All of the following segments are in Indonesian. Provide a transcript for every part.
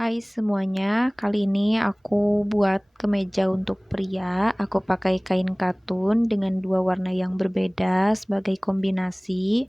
Hai semuanya, kali ini aku buat kemeja untuk pria. Aku pakai kain katun dengan dua warna yang berbeda sebagai kombinasi.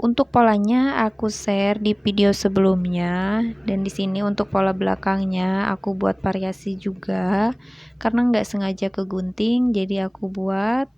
Untuk polanya aku share di video sebelumnya, dan di sini untuk pola belakangnya aku buat variasi juga. Karena nggak sengaja kegunting, jadi aku buat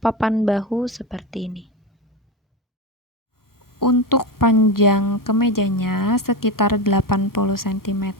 papan bahu seperti ini. Untuk panjang kemejanya sekitar 80 cm.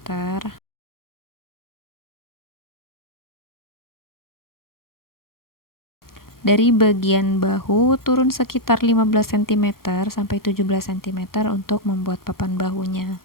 Dari bagian bahu turun sekitar 15 cm sampai 17 cm untuk membuat papan bahunya.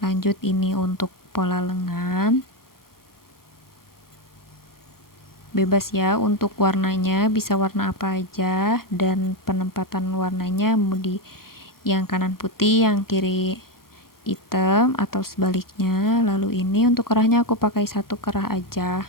Lanjut ini untuk pola lengan. Bebas ya untuk warnanya, bisa warna apa aja, dan penempatan warnanya mau di yang kanan putih, yang kiri hitam atau sebaliknya. Lalu ini untuk kerahnya aku pakai satu kerah aja.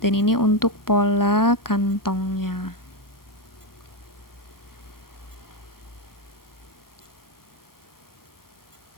Dan ini untuk pola kantongnya.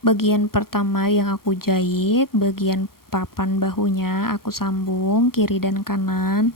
Bagian pertama yang aku jahit, bagian papan bahunya aku sambung kiri dan kanan.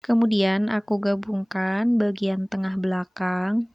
Kemudian aku gabungkan bagian tengah belakang.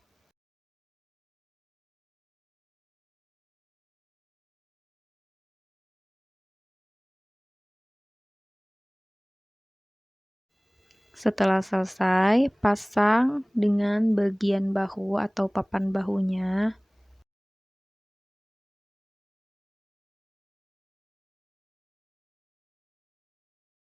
Setelah selesai, pasang dengan bagian bahu atau papan bahunya.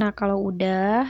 Nah, kalau udah,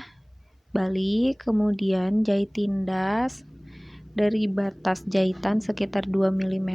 balik, kemudian jahit tindas dari batas jahitan sekitar 2 mm.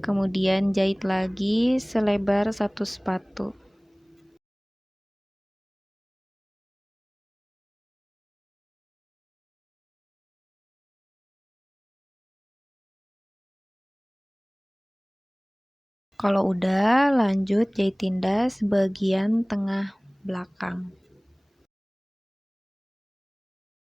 Kemudian jahit lagi selebar satu sepatu. Kalau udah, lanjut jahit tindas bagian tengah belakang.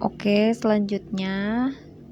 Oke, selanjutnya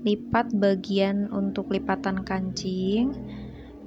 lipat bagian untuk lipatan kancing,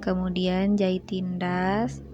kemudian jahit tindas.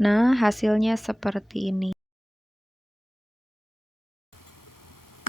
Nah, hasilnya seperti ini.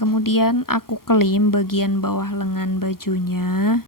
Kemudian aku kelim bagian bawah lengan bajunya.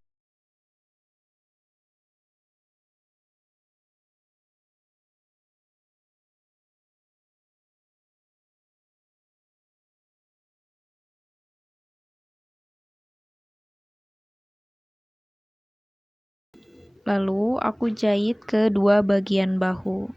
Lalu aku jahit ke dua bagian bahu.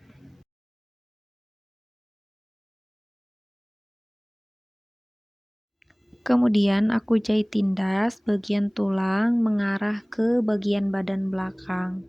Kemudian aku jahit tindas bagian tulang mengarah ke bagian badan belakang.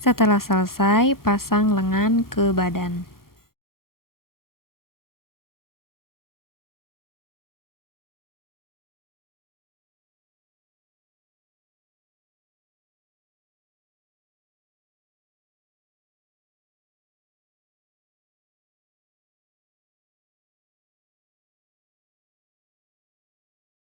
Setelah selesai, pasang lengan ke badan.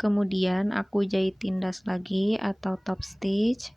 Kemudian aku jahit tindas lagi atau top stitch.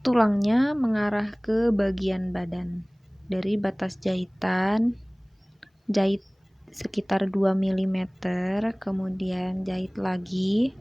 Tulangnya mengarah ke bagian badan. Dari batas jahitan, jahit sekitar 2 mm, kemudian jahit lagi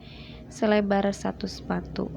selebar 1 sepatu.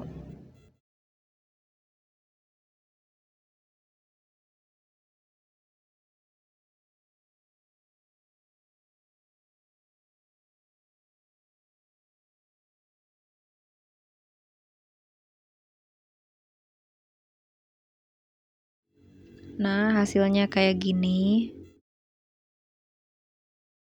Nah, hasilnya kayak gini.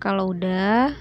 Kalau udah,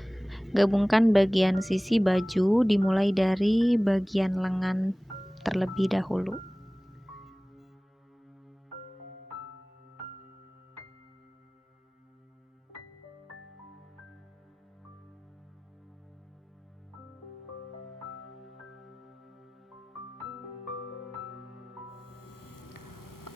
gabungkan bagian sisi baju dimulai dari bagian lengan terlebih dahulu.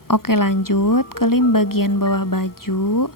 Oke, lanjut ke lem bagian bawah baju,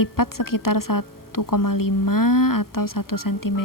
lipat sekitar 1,5 atau 1 cm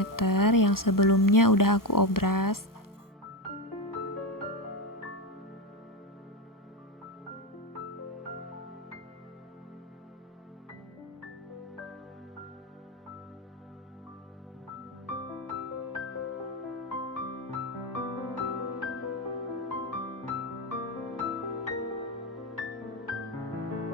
yang sebelumnya udah aku obras.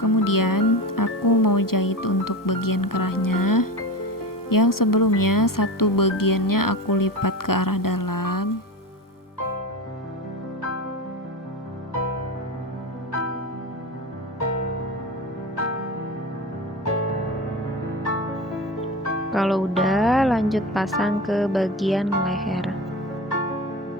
Kemudian aku mau jahit untuk bagian kerahnya. Yang sebelumnya satu bagiannya aku lipat ke arah dalam. Kalau udah, lanjut pasang ke bagian leher.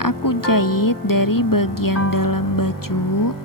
Aku jahit dari bagian dalam baju.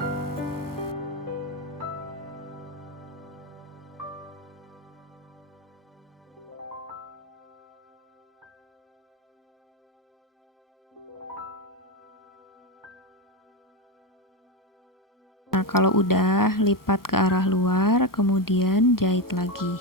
Nah, kalau udah, lipat ke arah luar, kemudian jahit lagi.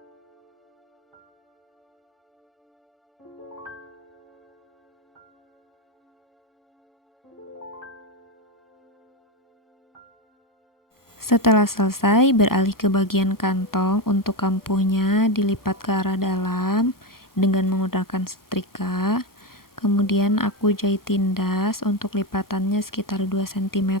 Setelah selesai, beralih ke bagian kantong. Untuk kampuhnya dilipat ke arah dalam dengan menggunakan setrika. Kemudian aku jahit tindas untuk lipatannya sekitar 2 cm.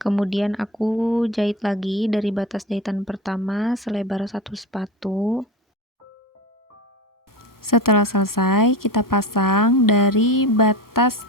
Kemudian aku jahit lagi dari batas jahitan pertama selebar 1 sepatu. Setelah selesai, kita pasang dari batas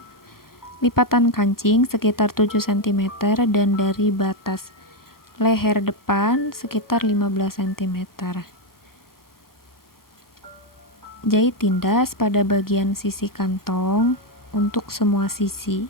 lipatan kancing sekitar 7 cm dan dari batas leher depan sekitar 15 cm. Jahit tindas pada bagian sisi kantong untuk semua sisi.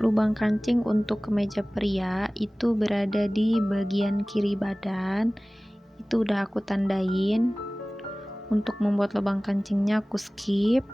Lubang kancing untuk kemeja pria itu berada di bagian kiri badan. Itu udah aku tandain. Untuk membuat lubang kancingnya aku skip.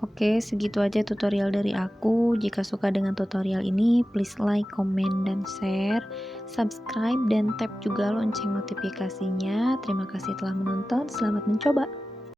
Oke, segitu aja tutorial dari aku. Jika suka dengan tutorial ini, please like, comment, dan share. Subscribe dan tap juga lonceng notifikasinya. Terima kasih telah menonton. Selamat mencoba.